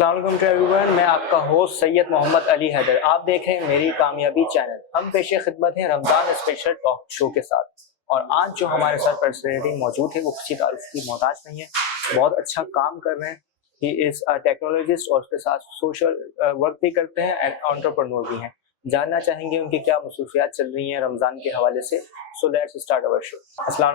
अस्सलाम वालेकुम to everyone. मैं आपका होस्ट सैयद मोहम्मद अली हैदर। आप देख रहे हैं मेरी कामयाबी चैनल। हम पेशे खिदमत हैं रमज़ान स्पेशल टॉक शो के साथ। और आज जो हमारे साथ पर्सनैलिटी मौजूद है वो किसी तारीफ की मोहताज नहीं है, बहुत अच्छा काम कर रहे हैं। ही इज़ अ टेक्नोलॉजिस्ट और उसके साथ सोशल वर्क भी करते हैं एंड एंटरप्रेन्योर भी हैं। जानना चाहेंगे उनकी क्या मसरूफियात चल रही हैं रमज़ान के हवाले से। So let's start our show. अस्सलाम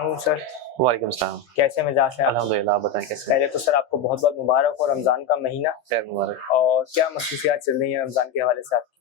वालेकुम सर। वालेकुम सलाम। कैसे मिजाज हैं आप? अल्हम्दुलिल्लाह, आप बताएं कैसे? पहले तो सर आपको बहुत बहुत मुबारक हो रमज़ान का महीना। खैर मुबारक। और क्या मसरूफियात चल रही हैं रमज़ान के हवाले से आपकी?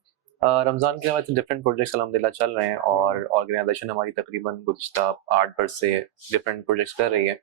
रमज़ान के बाद डिफरेंट प्रोजेक्ट्स अल्हम्दुलिल्लाह चल रहे हैं और ऑर्गेनाइजेशन हमारी तकरीबन गुज़िश्ता 8 वर्ष से डिफरेंट प्रोजेक्ट्स कर रही है।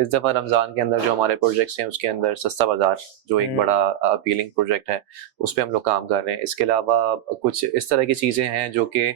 इस दफ़ा रमज़ान के अंदर जो हमारे प्रोजेक्ट्स हैं उसके अंदर सस्ता बाज़ार जो एक बड़ा अपीलिंग प्रोजेक्ट है उस पे हम लोग काम कर रहे हैं। इसके अलावा कुछ इस तरह की चीज़ें हैं जो कि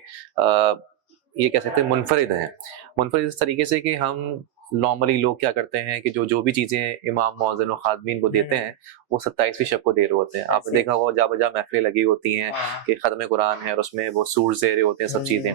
ये कह सकते हैं मुनफरिद हैं। मुनफरिद इस तरीके से कि हम नॉर्मली लोग क्या करते हैं कि जो भी चीज़ें इमाम, मुअज़्ज़िन और ख़ादिमीन को देते हैं वो 27वीं शब को दे रहे होते हैं। आपने देखा होगा जा-बजा महफ़िलें लगी होती हैं कि ख़त्म कुरान है और उसमें वो सूट्स दे रहे होते हैं, सब चीज़ें।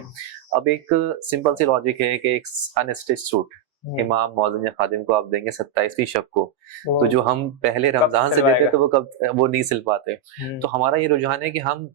अब एक सिंपल सी लॉजिक है कि एक अनस्टिच्ड सूट इमाम, मुअज़्ज़िन या ख़ादिम को आप देंगे 27वीं शब को, तो जो हम पहले रमज़ान से देते तो वो नहीं सिल पाते। तो हमारा ये रुझान है कि हम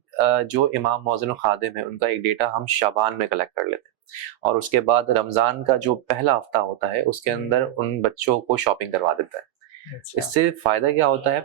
जो इमाम, मुअज़्ज़िन और ख़ादिम है उनका एक डेटा हम शाबान में कलेक्ट कर लेते हैं और उसके बाद रमज़ान का जो पहला हफ्ता होता है उसके अंदर उन बच्चों को शॉपिंग करवा देता है। इससे फ़ायदा क्या होता है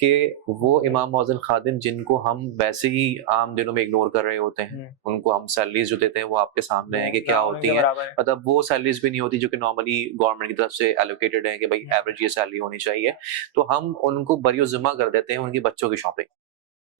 कि वो इमाम, मुअज़्ज़िन, ख़ादिम जिनको हम वैसे ही आम दिनों में इग्नोर कर रहे होते हैं, उनको हम सैलरीज़ जो देते हैं वो आपके सामने है कि क्या होती है। मतलब वो सैलरीज़ भी नहीं होती जो कि नॉर्मली गवर्नमेंट की तरफ से एलोकेटेड है कि भाई एवरेज ये सैलरी होनी चाहिए। तो हम उनको बरियो-ज़िम्मा कर देते हैं उनकी बच्चों की शॉपिंग।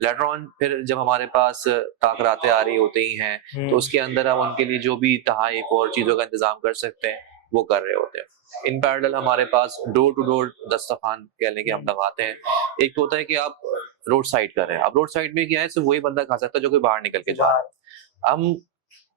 लेटर ऑन फिर जब हमारे पास ताक़रातें आ रही होती ही हैं तो उसके अंदर हम उनके लिए जो भी तहाइफ़ और चीज़ों का इंतज़ाम कर सकते हैं वो कर रहे होते हैं। इन पैरेलल हमारे पास डोर टू डोर दस्तरखान कह लें कि हम लगाते हैं। एक तो होता है कि आप रोड साइड कर रहे हैं। अब रोड साइड में क्या है, सिर्फ़ वही बंदा खा सकता है जो कोई बाहर निकल के जा रहा है। हम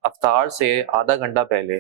इफ्तार से आधा घंटा पहले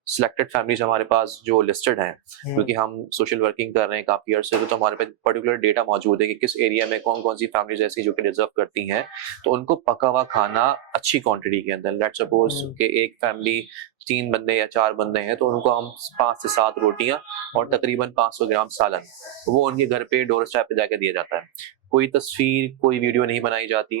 सिलेक्टेड फैमिलीज़ हमारे पास जो लिस्टेड हैं, क्योंकि हम सोशल वर्किंग कर रहे हैं काफ़ी अर्से से, तो हमारे पास पर्टिकुलर डेटा मौजूद है कि किस एरिया में कौन-कौन सी फैमिलीज़ ऐसी जो कि डिज़र्व करती हैं, तो उनको पका हुआ खाना अच्छी क्वांटिटी के अंदर, लेट्स सपोज़ कि एक फैमिली 3 बंदे या 4 बंदे हैं, तो उनको हम 5 से 7 रोटियाँ और तकरीबन 500 ग्राम सालन, वो उनके घर पे डोर स्टेप पे जाके दिया जाता है। कोई तस्वीर, कोई वीडियो नहीं बनाई जाती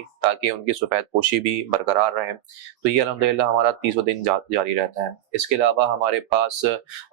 ताकि उनकी सफ़ेदपोशी भी बरकरार रहे। तो ये अल्हम्दुलिल्लाह हमारा 30 दिन जारी रहता है। इसके अलावा हमारे पास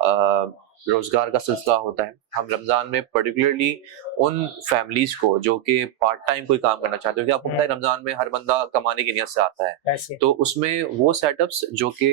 रोज़गार का सिलसिला होता है। हम रमज़ान में पर्टिकुलरली उन फैमिलीज़ को जो कि पार्ट टाइम कोई काम करना चाहते हो, क्योंकि आपको पता है रमज़ान में हर बंदा कमाने की नीयत से आता है, तो उसमें वो सेटअप्स जो कि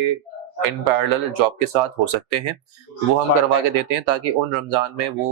इन पैरेलल जॉब के साथ हो सकते हैं वो हम करवा के देते हैं ताकि उन रमज़ान में वो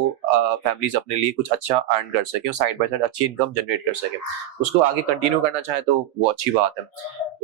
फैमिलीज़ अपने लिए कुछ अच्छा अर्न कर सकें और साइड बाय साइड अच्छी इनकम जनरेट कर सकें। उसको आगे कंटिन्यू करना चाहे तो वो अच्छी बात है।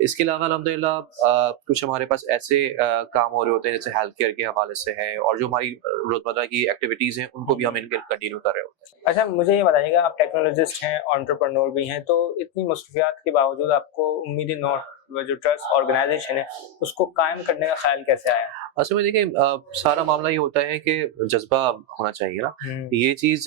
इसके अलावा अल्हम्दुलिल्लाह कुछ हमारे पास ऐसे काम हो रहे होते हैं जैसे हेल्थ केयर के हवाले से है और जो हमारी रोज़मर्रा की एक्टिविटीज़ हैं उनको भी हम इनके कंटिन्यू कर रहे होते हैं। अच्छा, मुझे ये बताइएगा, आप टेक्नोलॉजिस्ट हैं, एंटरप्रेन्योर भी हैं, तो इतनी मसरूफियात के बावजूद आपको उम्मीद नोट जो ट्रस्ट ऑर्गेनाइजेशन है उसको कायम करने का ख्याल कैसे आया? असल में देखिए सारा मामला ये होता है कि जज़्बा होना चाहिए ना। ये चीज़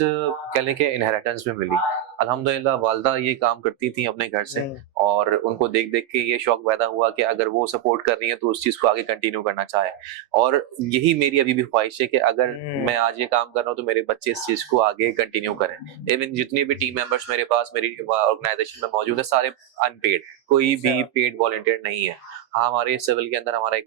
कह लें कि इनहेरिटेंस में मिली। अल्हम्दुलिल्लाह वालिदा ये काम करती थी अपने घर से और उनको देख-देख के ये शौक पैदा हुआ कि अगर वो सपोर्ट कर रही हैं तो उस चीज़ को आगे कंटिन्यू करना चाहें। और यही मेरी अभी भी ख्वाहिश है कि अगर मैं आज ये काम कर रहा हूँ तो मेरे बच्चे इस चीज़ को आगे कंटिन्यू करें। इवन जितने भी टीम मेंबर्स मेरे पास मेरी ऑर्गेनाइजेशन में मौजूद है सारे अनपेड, कोई भी पेड वॉलंटियर नहीं है। हाँ, हमारे सिविल के अंदर हमारा एक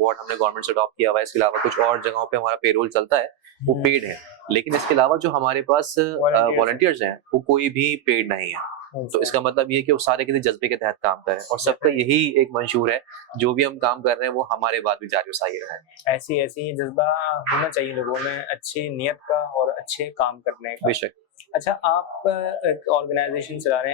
वार्ड हमने गवर्नमेंट से अडॉप्ट किया हुआ है, इसके अलावा कुछ और जगहों पे हमारा पेरोल चलता है, वो पेड है। लेकिन इसके अलावा जो हमारे पास वॉलंटियर्स हैं, वो कोई भी पेड नहीं है। तो इसका मतलब ये है कि वो सारे किसी जज्बे के तहत काम कर रहे हैं और सबका यही एक मंशूर है, जो भी हम काम कर रहे हैं वो हमारे बाद भी जारी साही रहे। ऐसी जज्बा होना चाहिए लोगों में, अच्छी नियत का और अच्छे काम करने का। बेशक। अच्छा, आप एक ऑर्गेनाइजेशन चला रहे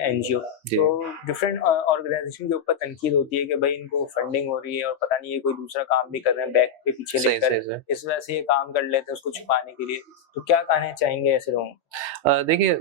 हैं, एनजीओ, तो डिफरेंट ऑर्गेनाइजेशन के ऊपर तनकीद होती है कि भाई इनको फंडिंग हो रही है और पता नहीं ये कोई दूसरा काम भी कर रहे हैं बैक पे पीछे लेकर, इस वजह से ये काम कर लेते हैं उसको छुपाने के लिए। तो क्या कहना चाहेंगे ऐसे लोगों को? देखिए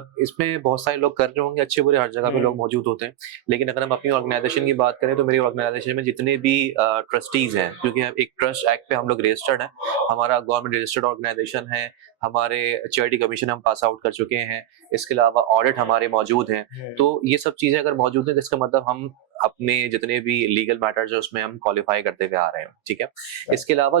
इसमें बहुत सारे लोग कर रहे होंगे, अच्छे बुरे हर जगह पे लोग मौजूद होते हैं। लेकिन अगर हम अपनी ऑर्गेनाइजेशन की बात करें तो मेरी ऑर्गेनाइजेशन में जितने भी ट्रस्टीज हैं, क्योंकि हम एक ट्रस्ट एक्ट पे हम लोग रजिस्टर्ड हैं, हमारा गवर्नमेंट रजिस्टर्ड ऑर्गेनाइजेशन है, हमारे चैरिटी कमीशन हम पास आउट कर चुके हैं, इसके अलावा ऑडिट हमारे मौजूद हैं। तो ये सब चीजें अगर मौजूद हैं तो इसका मतलब हम अपने जितने भी लीगल मैटर्स है उसमें हम क्वालिफाई करते हुए आ रहे हैं, ठीक है। इसके अलावा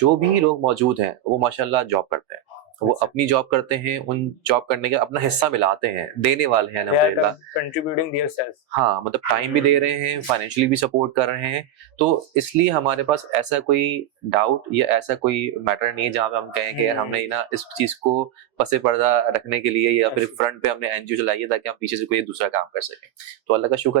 जो भी लोग मौजूद हैं वो माशाल्लाह जॉब करते हैं वो अच्छा। अपनी जॉब करते हैं, उन जॉब करने का अपना हिस्सा मिलाते हैं, देने वाले हैं They are अल्हम्दुलिल्लाह। contributing their self. हाँ, मतलब टाइम भी दे रहे हैं, फाइनेंशियली भी सपोर्ट कर रहे हैं, तो इसलिए हमारे पास ऐसा कोई डाउट या ऐसा कोई मैटर नहीं है जहाँ पे हम कहें कि यार हमने ना इस चीज़ को पसे पर्दा रखने के लिए या फिर अच्छा। फ्रंट पे हमने एनजीओ चलाई है ताकि हम पीछे से कोई दूसरा काम कर सकें। तो अल्लाह का शुक्र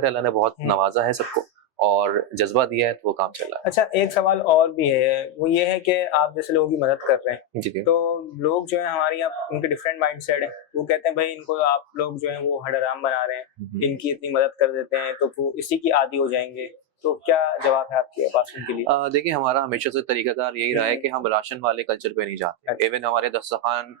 है, अल्लाह ने बहुत नवाज़ा है सबको और जज़्बा दिया है, तो वो काम चल रहा अच्छा, एक सवाल और भी है, वो ये है कि आप जैसे लोगों की मदद कर रहे हैं, है। जी, जी। तो लोग जो है हमारे यहाँ उनके डिफरेंट माइंडसेट है, वो कहते हैं भाई इनको आप लोग जो है वो हराम बना रहे हैं, इनकी इतनी मदद कर देते हैं तो वो इसी की आदी हो जाएंगे, तो क्या जवाब है आपके पास उनके लिए? देखिए हमारा हमेशा से तरीकाकार यही रहा है कि हम राशन वाले कल्चर पे नहीं जाते। अच्छा। इवन हमारे दस्तरखान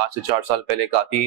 आज से 4 साल पहले काफ़ी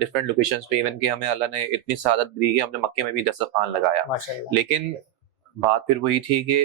डिफरेंट लोकेशंस पे इवन कि हमें अल्लाह ने इतनी सआदत दी कि हमने मक्के में भी दस्तरखान लगाया। माशाल्लाह। लेकिन बात फिर वही थी कि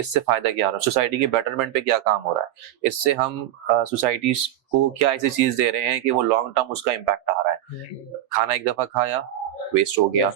इससे फायदा क्या हो रहा है, सोसाइटी की बेटरमेंट पे क्या काम हो रहा है, इससे हम सोसाइटीज को क्या ऐसी चीज दे रहे हैं कि वो लॉन्ग टर्म उसका इम्पैक्ट आ रहा है। खाना एक दफा खाया, वेस्ट हो गया,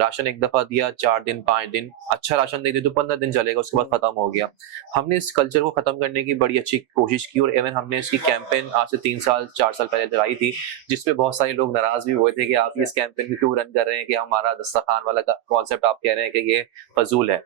राशन एक दफा दिया, 4 दिन 5 दिन, अच्छा राशन दे दिया तो 15 दिन चलेगा, उसके बाद खत्म हो गया। हमने इस कल्चर को खत्म करने की बड़ी अच्छी कोशिश की और इवन हमने इसकी कैंपेन आज से 3 साल 4 साल पहले चलाई थी, जिसपे बहुत सारे लोग नाराज भी हुए थे कि आप इस कैंपेन को क्यों रन कर रहे हैं, कि हमारा दस्तरखान वाला कॉन्सेप्ट आप कह रहे हैं कि ये फजूल है।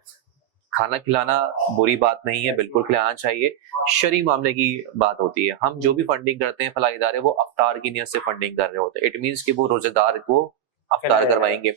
खाना खिलाना बुरी बात नहीं है, बिल्कुल खिलाना चाहिए, शरई मामले की बात होती है। हम जो भी फंडिंग करते हैं फलाह इदारे, वो अफ्तार की नियत से फंडिंग कर रहे होते हैं। इट मीन्स कि वो रोजेदार को अफ्तार करवाएंगे।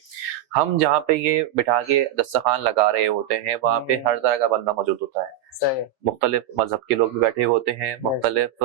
हम जहाँ पे ये बिठा के दस्तरखान लगा रहे होते हैं, वहाँ पे हर तरह का बंदा मौजूद होता है। सही। मुख्तलिफ मजहब के लोग भी बैठे होते हैं, मुख्तलिफ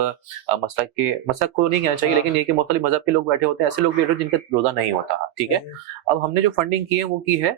मसलक को नहीं कहना चाहिए, लेकिन ये कि मुख्तलिफ मजहब के लोग बैठे होते हैं, ऐसे लोग बैठे होते हैं जिनका रोजा नहीं होता, ठीक है। अब हमने जो फंडिंग की है वो की है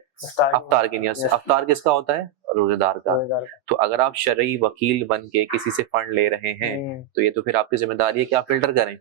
अफ्तार की नियत से। अफ्तार किसका होता है? रोजेदार का। तो अगर आप शरई वकील बन के किसी से फंड ले रहे हैं तो ये तो फिर आपकी जिम्मेदारी है कि आप फिल्टर करें,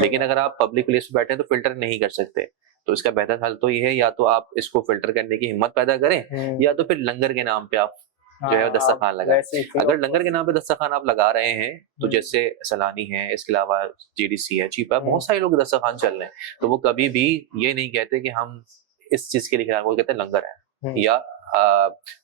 लेकिन अगर आप पब्लिक प्लेस पे बैठे हैं तो फिल्टर नहीं कर सकते। तो इसका बेहतर हल तो ये है, या तो आप इसको फिल्टर करने की हिम्मत पैदा करें या तो फिर लंगर के नाम पे आप जो है दस्तरखान लगाएं। अगर लंगर के नाम पे दस्तरखान आप लगा रहे हैं तो जैसे सलानी है, इसके अलावा जीडीसी है, चीपा है, बहुत सारे लोग दस्तरखान चल रहे हैं, तो वो कभी भी ये नहीं कहते कि हम इस चीज के लिए खिलाफ, वो कहते हैं लंगर है या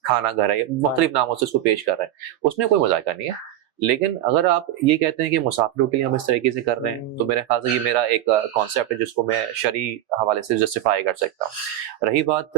खाना घर है, मुख्तलिफ नामों से उसको पेश कर रहे हैं, उसमें कोई मजाक नहीं है। लेकिन अगर आप ये कहते हैं कि मुसाफिरों के लिए हम इस तरीके से कर रहे हैं, तो मेरे ख्याल से ये मेरा एक कॉन्सेप्ट है जिसको मैं शरई हवाले से जस्टिफाई कर सकता हूँ। रही बात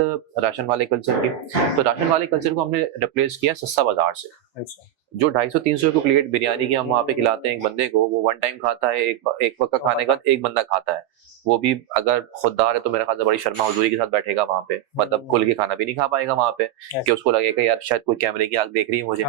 राशन वाले कल्चर की, तो राशन वाले कल्चर को हमने रिप्लेस किया सस्ता बाजार से। अच्छा। जो 250-300 की प्लेट बिरयानी की हम वहाँ पे खिलाते हैं एक बंदे को, वो वन टाइम खाता है, एक वक्त का खाने का एक बंदा खाता है, वो भी अगर खुददार है तो मेरे ख्याल से बड़ी शर्मा हुजूरी के साथ बैठेगा वहाँ पे, मतलब खुल के खाना भी नहीं खा पाएगा वहाँ पे, कि उसको लगेगा यार शायद कोई कैमरे की आग देख रही है मुझे,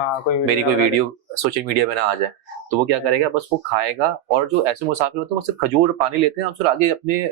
मेरी कोई वीडियो सोशल मीडिया पे ना आ जाए, तो वो क्या करेगा, बस वो खाएगा। और जो ऐसे मुसाफिर होते हैं वो सिर्फ खजूर पानी लेते हैं, हम फिर आगे अपने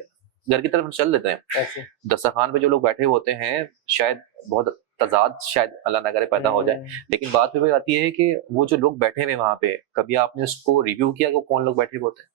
घर की तरफ चल देते हैं। दस्तरखान पे जो लोग बैठे होते हैं, शायद बहुत तजाद शायद अल्लाह ना करे पैदा हो जाए, लेकिन बात भी आती है कि वो जो लोग बैठे हुए वहां पे, कभी आपने उसको रिव्यू किया कि कौन लोग बैठे होते हैं?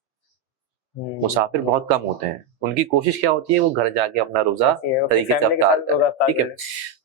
मुसाफिर बहुत कम होते हैं, उनकी कोशिश क्या होती है, वो घर जाके अपना रोजा तरीके से अफ्तार करें, ठीक है।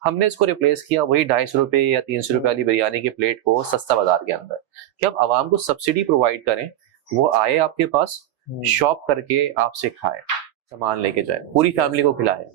हमने इसको रिप्लेस किया वही 250 रुपए या 300 रुपए वाली बिरयानी की प्लेट को सस्ता बाजार के अंदर, कि हम आवाम को सब्सिडी प्रोवाइड करें, वो आए आपके पास, शॉप करके आपसे खाए, सामान लेके जाए, पूरी फैमिली को खिलाए।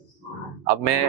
अब मैं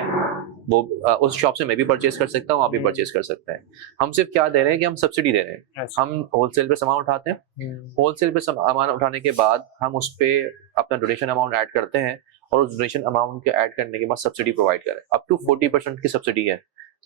वो उस शॉप से मैं भी परचेज कर सकता हूँ, आप भी परचेज कर सकते हैं। हम सिर्फ क्या दे रहे हैं कि हम सब्सिडी दे रहे हैं। हम होलसेल पे सामान उठाते हैं, होलसेल पे सामान उठाने के बाद हम उस पे अपना डोनेशन अमाउंट ऐड करते हैं, और उस डोनेशन अमाउंट के ऐड करने के बाद सब्सिडी प्रोवाइड करें। अप टू 40% की सब्सिडी है,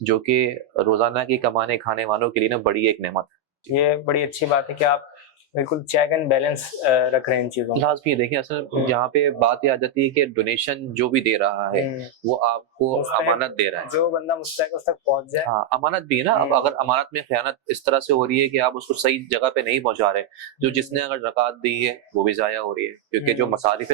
जो कि रोजाना की कमाने खाने वालों के लिए ना बड़ी एक नेमत है। ये बड़ी अच्छी बात है कि आप बिल्कुल चेक एंड बैलेंस रख रहे हैं इन चीजों। लाजमी देखिए, असल यहाँ पे बात ये आ जाती है कि डोनेशन जो भी दे रहा है वो आपको अमानत दे रहा है, जो बंदा मुस्तैक उस तक पहुंच जाए। हाँ, अमानत भी है ना। अब अगर अमानत में खयानत इस तरह से हो रही है कि आप उसको सही जगह पे नहीं पहुंचा रहे, जो जिसने अगर ज़कात दी है वो भी जाया हो रही है, क्योंकि जो मसारिफ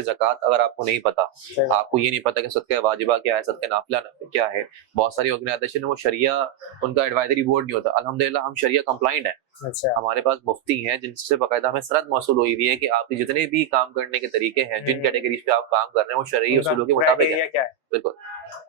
ज़कात अगर आपको नहीं पता, आपको ये नहीं पता कि सदका वाजिबा क्या है, सदका नाफिला क्या है। बहुत सारी ऑर्गेनाइजेशन है वो शरिया, उनका एडवाइजरी बोर्ड नहीं होता। अल्हम्दुलिल्लाह हम शरिया कंप्लाइंट है। अच्छा। हमारे पास मुफ्ती हैं जिनसे बाकायदा हमें सनद मौसूल हुई हुई है कि आपके जितने भी काम करने के तरीके हैं, जिन कैटेगरीज पे आप काम कर रहे हैं, वो शरई उसूलों के मुताबिक है। क्या है? बिल्कुल।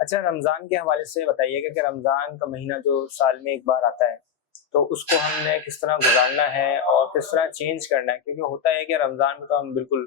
अच्छा, रमजान के हवाले से बताइएगा कि रमजान का महीना जो साल में एक बार आता है, तो उसको हमने किस तरह गुजारना है और किस तरह चेंज करना है, क्योंकि होता है कि रमजान में तो हम बिल्कुल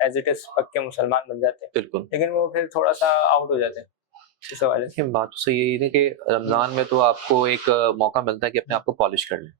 एज इट इज पक्के मुसलमान बन जाते हैं, बिल्कुल, लेकिन वो फिर थोड़ा सा आउट हो जाते हैं। इस हवाले से? देखिए, बात तो सही है कि रमज़ान में तो आपको एक मौका मिलता है कि अपने आप को पॉलिश कर लें,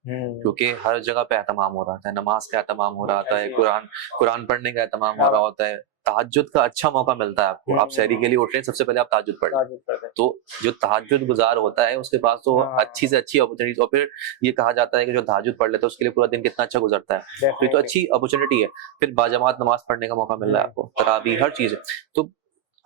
क्योंकि हर जगह पे एहतमाम हो रहा है, नमाज़ का एहतमाम हो रहा है, ऐसे ही। कुरान पढ़ने का एहतमाम क्या हो रहा बात। होता है, तहज्जुद का अच्छा मौका मिलता है आपको। आप सहरी के लिए उठ रहे हैं, सबसे पहले आप तहज्जुद पढ़ लें। ताजुब पढ़ते हैं। तो जो तहज्जुद गुज़ार होता है, उसके पास तो हाँ, अच्छी से अच्छी अपॉर्च्युनिटीज़, और फिर ये कहा जाता है कि जो तहज्जुद पढ़ लेता है, उसके लिए पूरा दिन कितना अच्छा गुज़रता है। तो ये तो डेफ़िनेटली। अच्छी अपॉर्च्युनिटी है। फिर बाजमात नमाज़ पढ़ने का मौका मिल रहा है आपको, तरावी हर चीज़ है। तो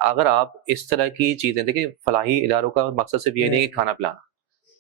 अगर आप इस तरह की चीज़ें देखिए, फलाही इदारों का मकसद सिर्फ़ ये नहीं है कि खाना पिलाना।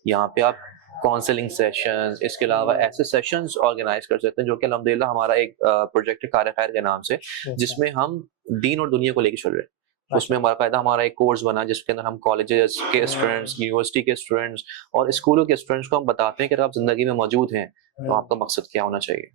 यहाँ पे आप काउंसलिंग सेशंस, इसके अलावा ऐसे सेशंस ऑर्गेनाइज़ कर सकते हैं, जो कि अल्हम्दुलिल्लाह हमारा एक प्रोजेक्ट है कार खैर के नाम से, अच्छा, जिसमें हम दीन और दुनिया को लेके चल रहे हैं। उसमें माशाअल्लाह। बाकायदा हमारा एक कोर्स बना, जिसके अंदर हम कॉलेजेस के स्टूडेंट्स, यूनिवर्सिटी के स्टूडेंट्स और स्कूलों के स्टूडेंट्स को हम बताते हैं कि अगर आप ज़िंदगी में मौजूद हैं, तो हुँ, आपका मकसद क्या होना चाहिए?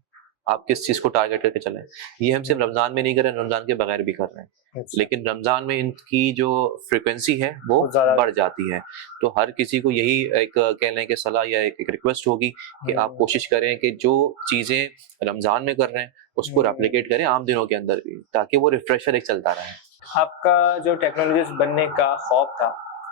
आप किस चीज़ को टारगेट करके चलें? ये हम सिर्फ़ रमज़ान में नहीं कर रहे हैं, रमज़ान के बगैर भी कर रहे हैं। अच्छा, लेकिन रमज़ान में इनकी जो फ्रीक्वेंसी है, वो बहुत ज़्यादा। बढ़ जाती है। तो हर किसी को यही एक कह लें कि सलाह या एक रिक्वेस्ट होगी कि आप हुँ, कोशिश करें कि जो चीज़ें रमज़ान में कर रहे हैं, उसको हुँ। रेप्लिकेट करें आम दिनों के अंदर भी, ताकि वो रिफ्रेशर एक चलता रहे। आपका जो टेक्नोलॉजिस्ट बनने का ख़ौफ़ था,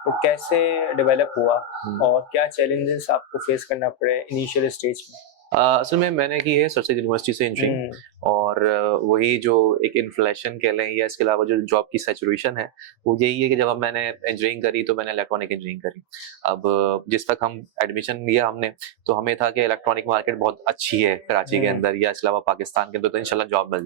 वो कैसे डेवलप हुआ हुँ। और क्या चैलेंजेस आपको फ़ेस करना पड़े इनिशियल स्टेज में? असल में मैंने की है सरसद यूनिवर्सिटी से इंजीनियरिंग, हुँ, और वही जो एक इन्फ्लेशन कह लें या इसके अलावा जो जॉब की सैचुरेशन है, वो यही है कि जब अब मैंने इंजीनियरिंग करी तो मैंने इलेक्ट्रॉनिक इंजीनियरिंग करी। अब जिस तक हम एडमिशन लिया हमने, तो हमें था कि इलेक्ट्रॉनिक मार्केट बहुत अच्छी है कराची के हुँ, अंदर या इसके अलावा पाकिस्तान के अंदर, तो इंशाल्लाह जॉब मिल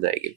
जाएगी।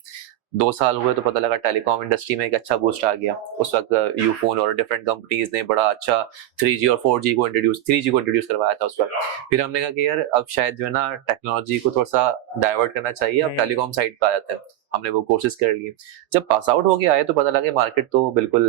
2 साल हुए तो पता लगा टेलीकॉम इंडस्ट्री में एक अच्छा बूस्ट आ गया। उस वक़्त यूफ़ोन और डिफरेंट कंपनीज़ ने बड़ा अच्छा 3G और 3G को इंट्रोड्यूस करवाया था उस वक़्त। फिर हमने कहा कि यार अब शायद जो है ना टेक्नोलॉजी को थोड़ा-सा डाइवर्ट करना चाहिए, अब हुँ, टेलीकॉम साइड पे आ जाते हैं। हमने वो कोर्सेज़ कर लिए। जब पास आउट होके आए तो पता लगा कि मार्केट तो बिल्कुल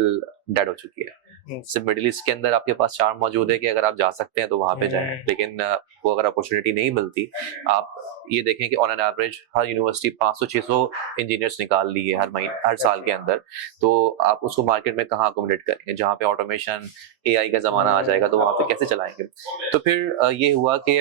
डेड हो चुकी है। हुँ, सिर्फ़ मिडल ईस्ट के अंदर आपके पास चार्म मौजूद है कि अगर आप जा सकते हैं तो वहाँ पे जाएँ। हुँ, लेकिन वो अगर अपॉर्च्युनिटी नहीं मिलती, आप ये देखें कि on an average her university 500-600 engineers निकाल रही है हर साल के अंदर। तो आप उसको मार्केट में कहाँ अकोमोडेट करेंगे? जहाँ पे ऑटोमेशन, एआई का ज़माना आ जाएगा, तो वहाँ पे कैसे चलाएँगे? तो फिर ये हुआ कि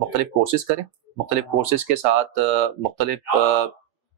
मुख्तलिफ कोर्सेज़ करें, मुख्तलिफ कोर्सेज़ के साथ मुख्तलिफ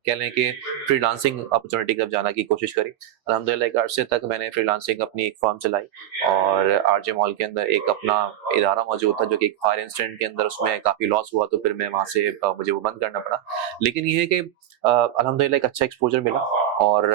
कह लें कि फ्रीलांसिंग अपॉर्च्युनिटी की तरफ जाने की कोशिश करी। अल्हम्दुलिल्लाह एक अरसे तक मैंने फ्रीलांसिंग अपनी एक फ़र्म चलाई, और आरजे मॉल के अंदर एक अपना इदारा मौजूद था, जो कि एक फायर इंसिडेंट के अंदर उसमें काफ़ी लॉस हुआ, तो फिर मैं वहाँ से मुझे वो बंद करना पड़ा। लेकिन ये है कि अल्हम्दुलिल्लाह एक अच्छा एक्सपोज़र मिला, और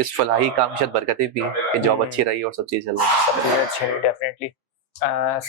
इस फलाही काम में शायद बरकतें भी हैं कि जॉब अच्छी हुँ। रही और सब चीज़ें चल रही सब हैं। चीज़ें अच्छी हैं डेफ़िनेटली।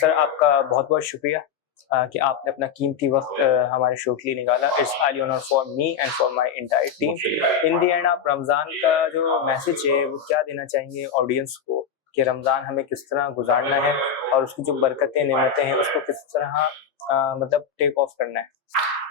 सर आपका बहुत-बहुत शुक्रिया कि आपने अपना कीमती वक़्त हमारे शो के लिए निकाला। It's highly honour for me and for my entire team. बहुत शुक्रिया। इन द एंड आप रमज़ान का जो मैसेज है वो क्या देना चाहेंगे ऑडियंस को कि रमज़ान हमें किस तरह गुज़ारना है और उसकी जो बरकतें, नेमतें हैं उसको किस तरह मतलब टेक ऑफ करना है?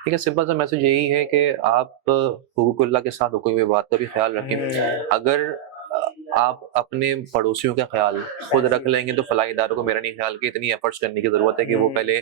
ठीक है, सिंपल सा मैसेज यही है कि आप हुकूकुल्लाह के साथ हुकूक बात का भी ख्याल रखें। हुँ, अगर आप अपने पड़ोसियों का ख्याल खुद ऐसे रख ही। लेंगे, तो फलाही इदारों को मेरा नहीं ख्याल कि इतनी एफर्ट्स करने की ज़रूरत है कि वो हुँ, पहले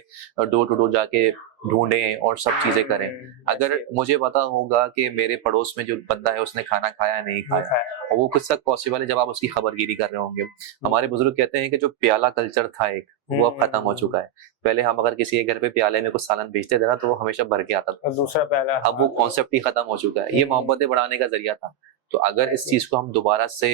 डोर टू डोर जाके ढूँढें और सब चीज़ें करें। अगर ऐसे ही। मुझे पता होगा कि मेरे पड़ोस में जो बंदा है उसने खाना खाया नहीं नहीं खाया, खाया। और वो कुछ तक पॉसिबल है जब आप उसकी खबरगिरी कर रहे होंगे। हुँ, हमारे बुजुर्ग कहते हैं कि जो प्याला कल्चर था एक, वो अब खत्म हो हुँ, चुका है। पहले हम अगर किसी के घर पे प्याले में कुछ सालन भेजते थे ना, तो वो हमेशा भर के आता था। और दूसरा पहला अब वो हाँ। कॉन्सेप्ट ही खत्म हो चुका है। ये हुँ, मोहब्बतें बढ़ाने का ज़रिया था। तो अगर इस ऐसे ही। चीज़ को हम दोबारा से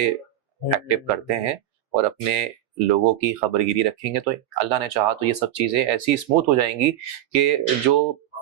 एक्टिव करते हुँ, हैं और अपने लोगों की खबरगिरी रखेंगे, तो अल्लाह ने चाहा तो ये सब चीज़ें ऐसी स्मूथ हो जाएँगी कि जो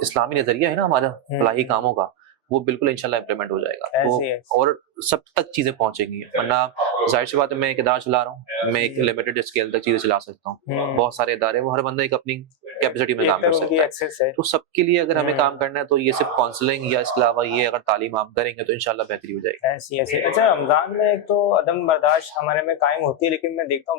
इस्लामी नज़रिया है ना हमारा फलाही हुँ, कामों का, वो बिल्कुल इंशाल्लाह इम्प्लीमेंट हो जाएगा। तो ऐसे ही है। और सब तक चीज़ें पहुँचेंगी, वरना ज़ाहिर-सी बात है, मैं एक इदारा चला रहा हूँ, मैं एक हुँ, लिमिटेड स्केल तक चीज़ें चला सकता हूँ। हुँ, बहुत सारे इदारे हैं, वो हर बंदा एक अपनी कैपेसिटी में एक काम तक कर उनकी सकता है। एक्सेस है। तो सबके लिए अगर हमें काम हुँ, करना है, तो ये सिर्फ़ काउंसलिंग या इसके अलावा ये अगर तालीम हम करेंगे, तो इंशाल्लाह बेहतरी हो जाएगी। ऐसी ऐसी अच्छा रमज़ान में एक तो अदम बर्दाश्त हमारे में कायम होती है, लेकिन मैं देखता हूँ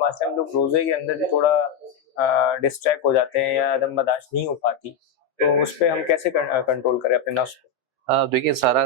बहुत से हम लोग रोज़े के अंदर भी थोड़ा डिस्ट्रैक्ट हो जाते हैं या अदम बर्दाश्त नहीं हो पाती। तो उस पे हम कैसे कंट्रोल करें अपने नफ्स को? देखिए, सारा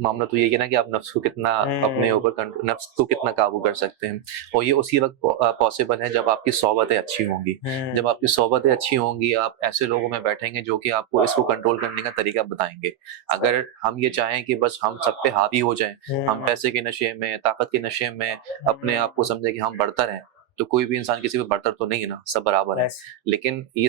मामला तो यही है ना कि आप नफ्स को कितना अपने हुँ, ऊपर नफ्स को कितना काबू कर सकते हैं, और ये उसी वक़्त पॉसिबल है जब आपकी सोबतें अच्छी होंगी। जब हुँ, आपकी सोबतें अच्छी होंगी, आप ऐसे लोगों में बैठेंगे जो कि आपको इसको कंट्रोल करने का तरीका बताएँगे। अगर हम ये चाहें कि बस हम सब पे हावी हो जाएँ, हम हुँ, पैसे के नशे में, ताकत के नशे में अपने हुँ, आप को समझें कि हम बढ़तर हैं, तो कोई भी इंसान किसी पे बढ़तर तो नहीं है ना, सब बराबर हैं। ऐसे लेकिन ये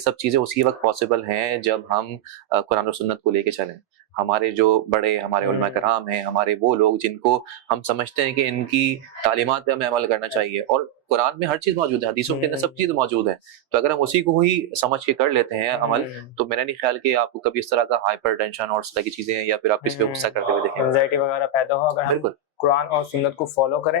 सब चीज़ें उसी वक़्त पॉसिबल हैं जब हम कुरान और सुन्नत को लेके चलें। हमारे जो बड़े हमारे उलमा कराम हैं, हमारे वो लोग जिनको हम समझते हैं कि इनकी तालीमात पे हमें अमल करना चाहिए, और कुरान में हर चीज़ मौजूद है, हदीसों के अंदर सब चीज़ मौजूद है। तो अगर हम उसी को ही समझ के कर लेते हैं अमल, तो मेरा नहीं ख्याल कि आपको कभी इस तरह का हाइपरटेंशन और इस तरह की चीज़ें या फिर आप किसी पे गुस्सा करते हुए देखेंगे। एंजाइटी वगैरह पैदा हो, अगर हम बिल्कुल, कुरान और सुन्नत को फॉलो करें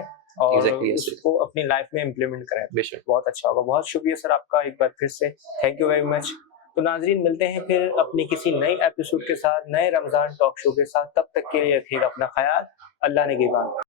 और एग्ज़ैक्टली यस, उसको अपनी लाइफ में इम्प्लीमेंट करें, बेशक। बहुत अच्छा होगा। बहुत शुक्रिया सर आपका एक बार फिर से, थैंक यू वेरी मच। तो नाज़रीन, मिलते हैं फिर अपनी किसी नई एपिसोड के साथ, नए रमज़ान टॉक शो के साथ। तब तक के लिए रखिएगा अपना ख्याल। अल्लाह निगहबान।